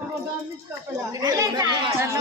ચલો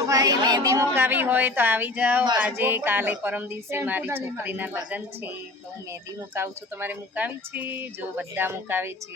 ભાઈ, મહેંદી મુકાવી હોય તો આવી જાઓ. આજે કાલે પરમ દિવસે મારી છોકરીના લગ્ન છે તો હું મહેંદી મુકાવું છું. તમારે મુકાવી છે? જો બધા મુકાવે છે.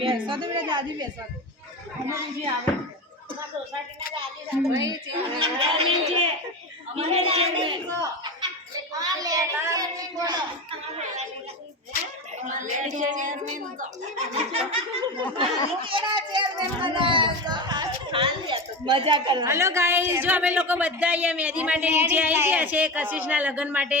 હેલો ગાઈસ, જો અમે લોકો બધા અહીંયા મહેંદી માટે નીચે આવી ગયા છે કશિશના લગ્ન માટે.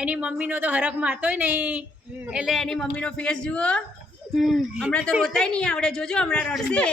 એની મમ્મીનો તો હરખ માતોય નહીં, એટલે એની મમ્મીનો ફેસ જુઓ. હમણાં તો રોતાય નહીં આવડે, જોજો હમણાં રડશે.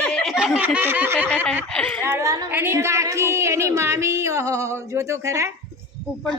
એની કાકી, એની મામી, ઓહો જો તો ખરા ઉપર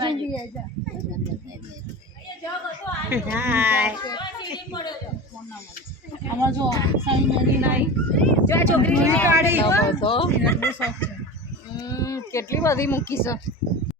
કેટલી બધી મૂકી છે.